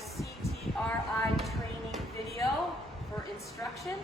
CTRI training video for instruction.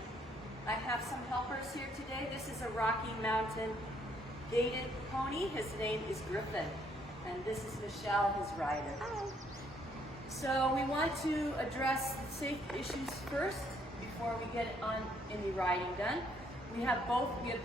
I have some helpers here today. This is a Rocky Mountain gaited pony. His name is Griffin. And this is Michelle, his rider. Hi. So we want to address safety issues first before we get on any riding done. We have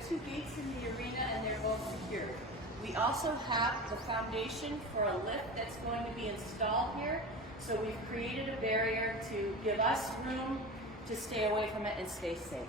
two gates in the arena and they're both secured. We also have the foundation for a lift that's going to be installed here. So we've created a barrier to give us room to stay away from it and stay safe.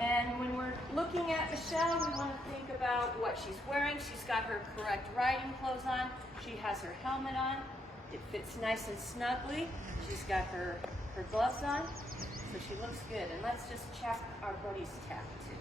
And when we're looking at Michelle, we want to think about what she's wearing. She's got her correct riding clothes on. She has her helmet on. It fits nice and snugly. She's got her gloves on. So she looks good. And let's just check our buddy's tack too.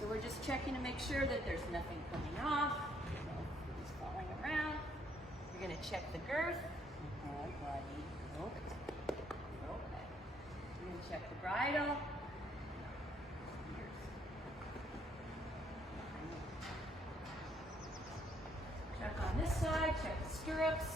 So we're just checking to make sure that there's nothing coming off. He's falling around. We're going to check the girth. Okay, buddy. Okay. We're going to check the bridle. Check on this side. Check the stirrups.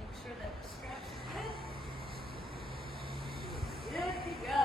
Make sure that the straps are good. Good to go.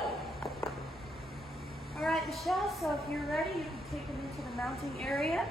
All right, Michelle, so if you're ready, you can take him into the mounting area.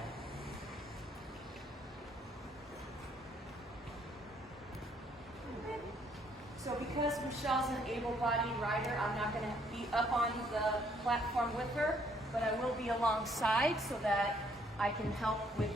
So because Michelle's an able-bodied rider, I'm not going to be up on the platform with her, but I will be alongside so that I can help with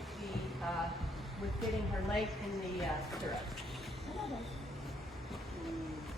getting her leg in the stirrup.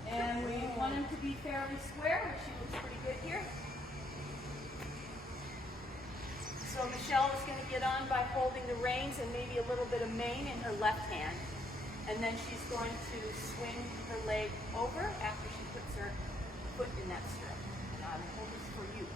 And we want him to be fairly square, which she looks pretty good here. So Michelle is going to get on by holding the reins and maybe a little bit of mane in her left hand. And then she's going to swing her leg over after she puts her foot in that stirrup. And I'm going to hold this for you.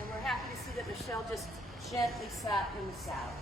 And we're happy to see that Michelle just gently sat in the saddle.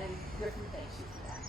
And Griffin thanks you for that.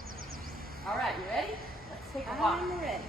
All right, you ready? Let's take a walk. I'm ready.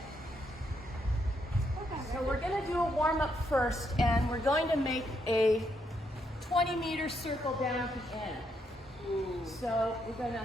So we're going to do a warm-up first, and we're going to make a 20-meter circle down at the end. Ooh. So we're going to,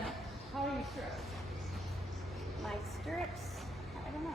how are your stirrups? My stirrups, I don't know.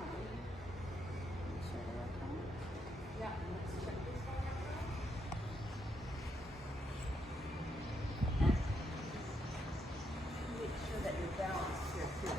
Make sure they're okay. Yeah, let's check this one. Make sure that you're balanced here too.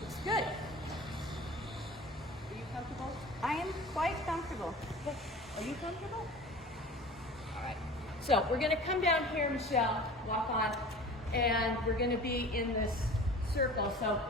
Looks good. Are you comfortable? I am quite comfortable. Okay. Are you comfortable? All right. So we're going to come down here, Michelle, walk on, and we're going to be in this circle. So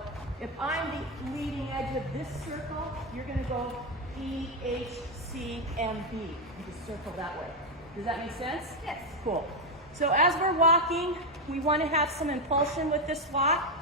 if I'm the leading edge of this circle, you're going to go E, H, C, and B. You just circle that way. Does that make sense? Yes. Cool. So as we're walking, we want to have some impulsion with this walk.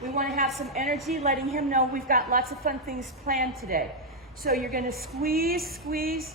We want to have some energy, letting him know we've got lots of fun things planned today. So you're going to squeeze,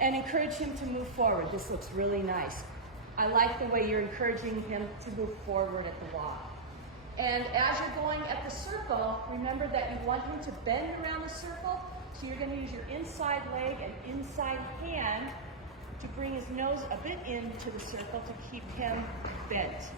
and encourage him to move forward. This looks really nice. I like the way you're encouraging him to move forward at the walk. And as you're going at the circle, remember that you want him to bend around the circle. So you're going to use your inside leg and inside hand to bring his nose a bit into the circle to keep him bent.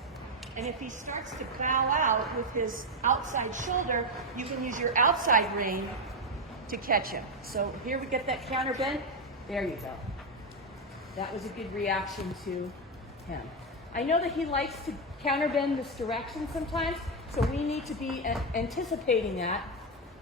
And if he starts to bow out with his outside shoulder, you can use your outside rein to catch him. So here we get that counter bend. There you go. That was a good reaction to him. I know that he likes to counterbend this direction sometimes, so we need to be anticipating that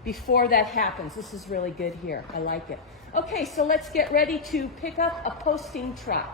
before that happens. This is really good here. I like it. Okay, so let's get ready to pick up a posting trot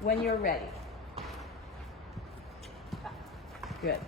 when you're ready. Good.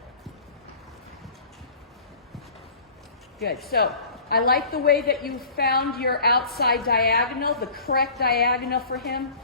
Good. So I like the way that you found your outside diagonal, the correct diagonal for him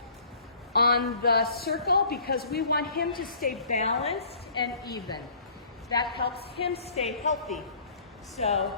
on the circle, because we want him to stay balanced and even. That helps him stay healthy. So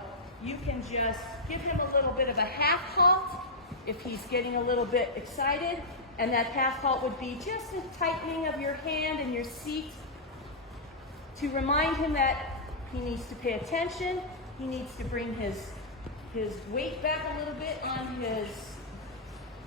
you can just give him a little bit of a half halt if he's getting a little bit excited, and that half halt would be just a tightening of your hand and your seat to remind him that he needs to pay attention. He needs to bring his weight back a little bit on his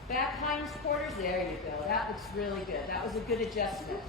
back hind quarters. There you go. That That looks really good. That was a good adjustment.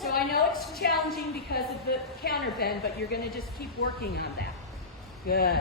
So I know it's challenging because of the counter bend, but you're going to just keep working on that. Good.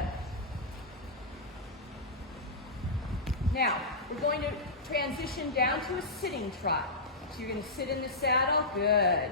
Now, we're going to transition down to a sitting trot. So you're going to sit in the saddle. Good.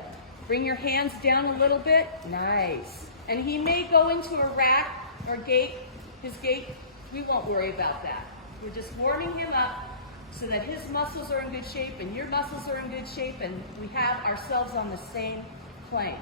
Bring your hands down a little bit. Nice. And he may go into a rack or gait. His gait, we won't worry about that. We're just warming him up so that his muscles are in good shape and your muscles are in good shape and we have ourselves on the same plane.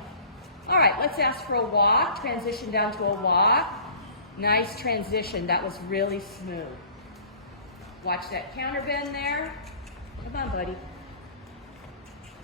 All right, let's ask for a walk. Transition down to a walk. Nice transition. That was really smooth. Watch that counter bend there. Come on, buddy.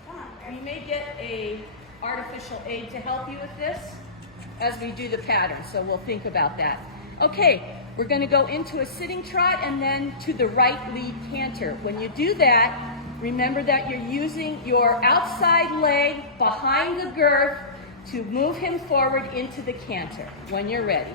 Come on. We may get a artificial aid to help you with this as we do the pattern, so we'll think about that. Okay, we're going to go into a sitting trot and then to the right lead canter. When you do that, remember that you're using your outside leg behind the girth to move him forward into the canter when you're ready.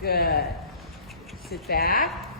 Good. Sit back.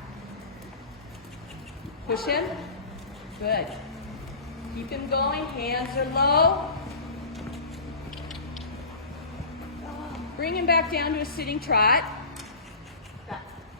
Push him. Good. Keep him going. Hands are low. Bring him back down to a sitting trot.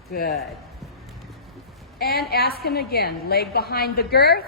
Good. And ask him again. Leg behind the girth.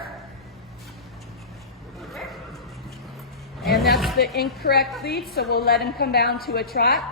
And that's the incorrect lead, so we'll let him come down to a trot.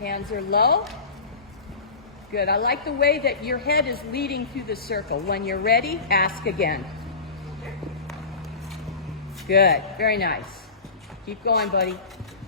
Hands are low. Good. I like the way that your head is leading through the circle. When you're ready, ask again. Good. Very nice. Keep going, buddy.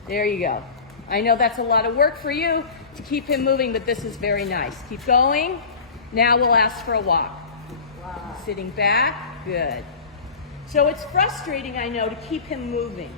There you go. I know that's a lot of work for you to keep him moving, but this is very nice. Keep going. Now we'll ask for a walk. Wow. Sitting back. Good. So it's frustrating, I know, to keep him moving.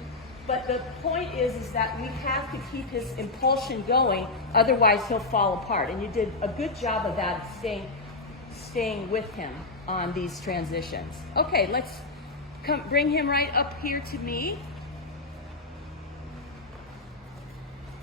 But the point is that we have to keep his impulsion going, otherwise he'll fall apart. And you did a good job of that, staying with him on these transitions. Okay, let's bring him right up here to me.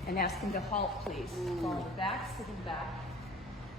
And ask him to halt, please. Fall back, sitting back.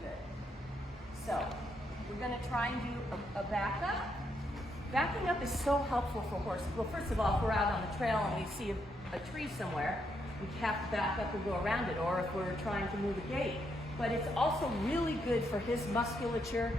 Good. So, we're going to try and do a backup. Backing up is so helpful for horses. Well, first of all, if we're out on the trail and we see a tree somewhere, we have to back up and go around it, or if we're trying to move a gate. But it's also really good for his musculature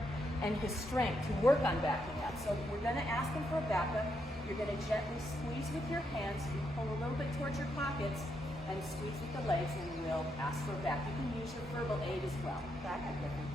and his strength to work on backing up. So we're going to ask him for a backup. You're going to gently squeeze with your hands. You pull a little bit towards your pockets and squeeze with the legs, and we'll ask for a back. You can use your verbal aid as well. Back up, Griffin.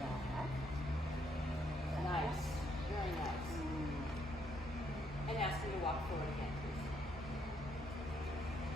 Back. Nice. Very nice. And ask him to walk forward again, please.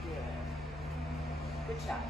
Good. Good job.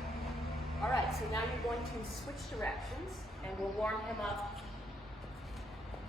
All right, so now you're going to switch directions, and we'll warm him up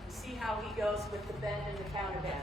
and see how he goes with the bend and the counter bend.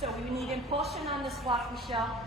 So we need impulsion on this walk, Michelle.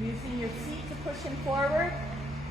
Using your seat to push him forward.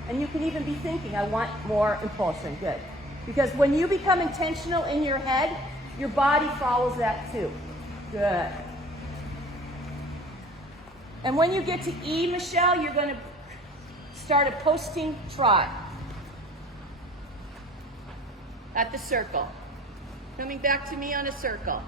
And you can even be thinking, I want more impulsion. Good. Because when you become intentional in your head, your body follows that too. Good. And when you get to E, Michelle, you're going to start a posting trot at the circle. Coming back to me on a circle.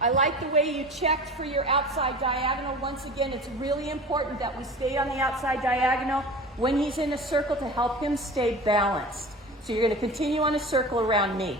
I like the way you checked for your outside diagonal. Once again, it's really important that we stay on the outside diagonal when he's in a circle to help him stay balanced. So you're going to continue on a circle around me.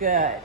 Good.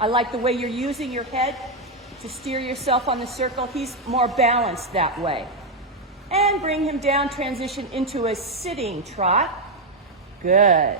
I like the way you're using your head to steer yourself on the circle. He's more balanced that way. And bring him down, transition into a sitting trot. Good.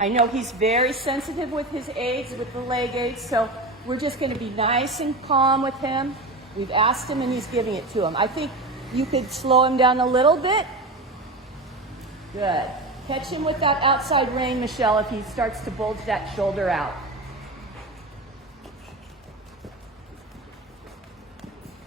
I know he's very sensitive with his aids, with the leg aids, so we're just going to be nice and calm with him. We've asked him and he's giving it to him. I think you could slow him down a little bit. Good. Catch him with that outside rein, Michelle, if he starts to bulge that shoulder out.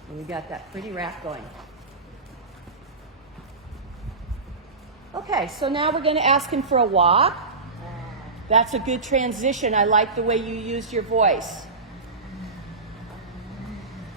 And we got that pretty rack going. Okay, so now we're going to ask him for a walk. That's a good transition. I like the way you used your voice.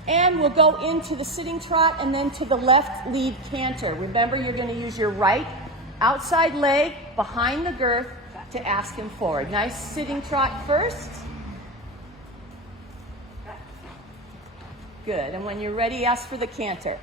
And we'll go into the sitting trot and then to the left lead canter. Remember, you're going to use your right outside leg behind the girth to ask him forward. Nice sitting trot first. Good. And when you're ready, ask for the canter.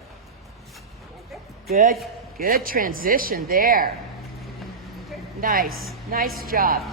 Good. Good transition there. Nice. Nice job.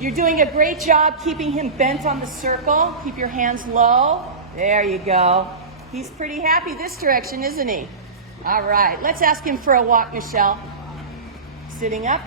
You're doing a great job keeping him bent on the circle. Keep your hands low. There you go. He's pretty happy this direction, isn't he? All right. Let's ask him for a walk, Michelle. Sitting up.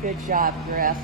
Good job, Griff.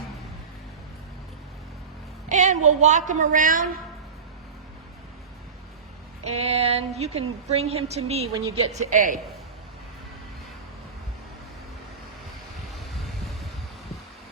And we'll walk him around. And you can bring him to me when you get to A.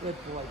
Good boy, Griff.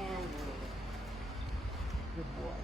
And good boy.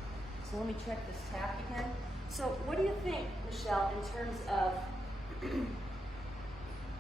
So let me check this tap again. So what do you think, Michelle, in terms of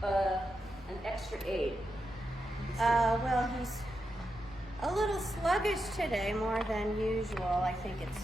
an extra aid? Well, he's a little sluggish today, more than usual. I think it's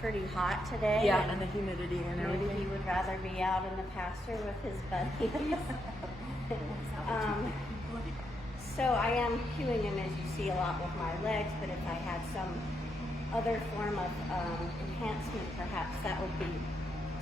pretty hot today. Yeah, and the humidity and maybe everything. he would rather be out in the pasture with his buddies. So I am cueing him, as you see, a lot with my legs, but if I had some other form of enhancement, perhaps that would be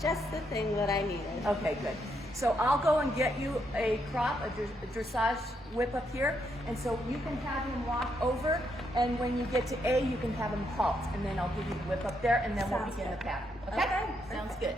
just the thing that I needed. Okay, good. So I'll go and get you a crop, a dressage whip up here, and so you can have him walk over, and when you get to A, you can have him halt, and then I'll give you the whip up there, and then we'll Sounds begin good. the pattern. Okay? Okay, Sounds perfect. good.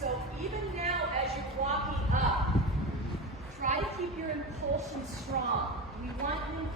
So even now, as you're walking up, try to keep your impulsion strong. We want him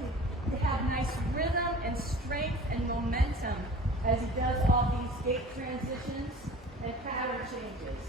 to have nice rhythm and strength and momentum as he does all these gait transitions and pattern changes.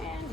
And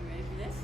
You ready for this?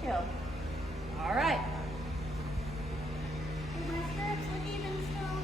thank you. All right. My stirrups look even still.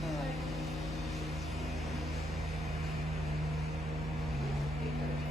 Good.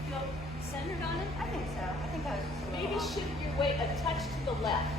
Feel centered on it? I think so. I think I was just a little Maybe off. shift your weight a touch to the left.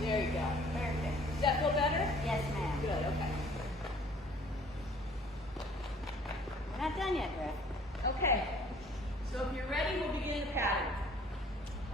There you go. Perfect. Does that feel better? Yes, ma'am. Good, okay. We're not done yet, Griff. Okay. So if you're ready, we'll begin the pattern.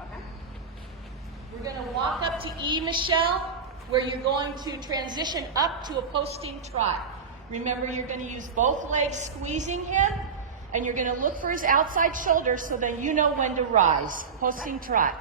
Okay. We're going to walk up to E, Michelle, where you're going to transition up to a posting trot. Remember, you're going to use both legs squeezing him, and you're going to look for his outside shoulder so that you know when to rise. Posting trot.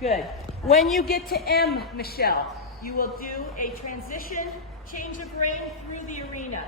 Good. When you get to M, Michelle, you will do a transition, change of rein through the arena.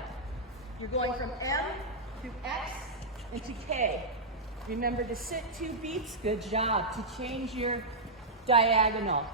You're going from M to X and to K. Remember to sit 2 beats. Good job. To change your diagonal.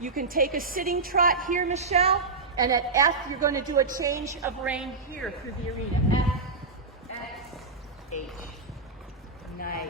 You can take a sitting trot here, Michelle, and at F, you're going to do a change of rein here through the arena. F, X, H. Nice.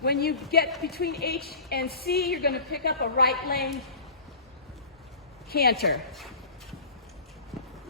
When you get between H and C, you're going to pick up a right lane canter.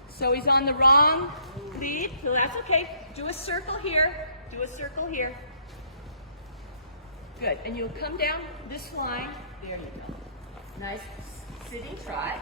So he's on the wrong lead, so that's okay. Do a circle here. Do a circle here. Good. And you'll come down this line. There you go. Nice sitting trot.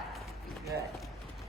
Good.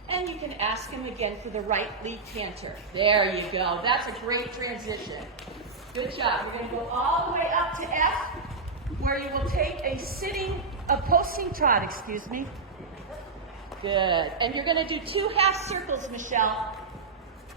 And you can ask him again for the right lead canter. There you go. That's a great transition. Good job. We're going to go all the way up to F, where you will take a posting trot, excuse me. Good. And you're going to do 2 half circles, Michelle.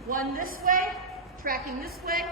One this way, tracking this way,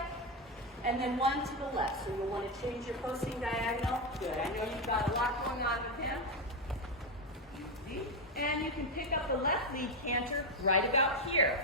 and then one to the left. So you'll want to change your posting diagonal. Good. I know you've got a lot going on with him. Easy. And you can pick up the left lead canter right about here.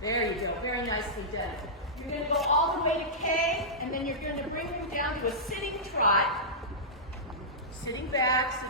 There you go. Very nicely done. You're going to go all the way to K, and then you're going to bring him down to a sitting trot. Sitting back,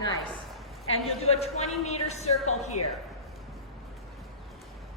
nice. And you'll do a 20-meter circle here.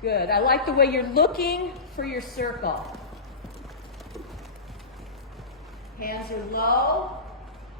Good. I like the way you're looking for your circle. Hands are low.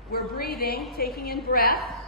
We're breathing, taking in breath.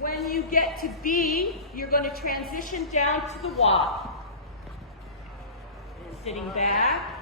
When you get to B, you're going to transition down to the walk. And sitting back.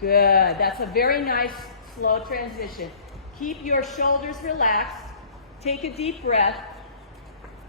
Good. That's a very nice, slow transition. Keep your shoulders relaxed. Take a deep breath.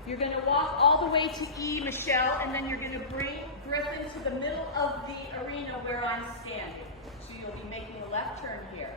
You're going to walk all the way to E, Michelle, and then you're going to bring Griffin to the middle of the arena where I'm standing. So you'll be making a left turn here.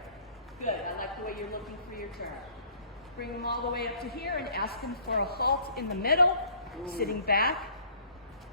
Good. I like the way you're looking for your turn. Bring them all the way up to here and ask them for a halt in the middle, sitting back.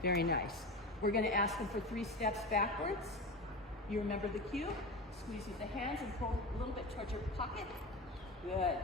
Very nice. We're going to ask them for 3 steps backwards. You remember the cue? Squeeze with the hands and pull a little bit towards your pocket. Good.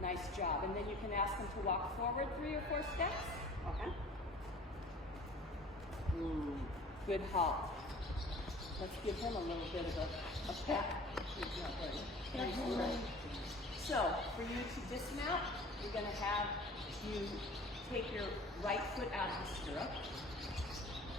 Nice job. And then you can ask them to walk forward 3 or 4 steps. Okay. Good halt. Let's give him a little bit of a pat. So, for you to dismount, you're going to have you take your right foot out of the stirrup.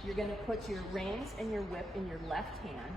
You're going to put your reins and your whip in your left hand.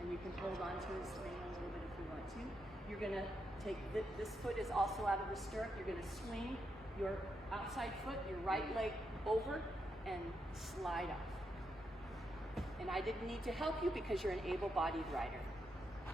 And you can hold on to this rein a little bit if you want to. You're going to take, this foot is also out of the stirrup. You're going to swing your outside foot, your right leg over, and slide off. And I didn't need to help you because you're an able-bodied rider.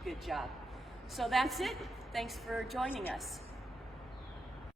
Good job. So that's it. Thanks for joining us.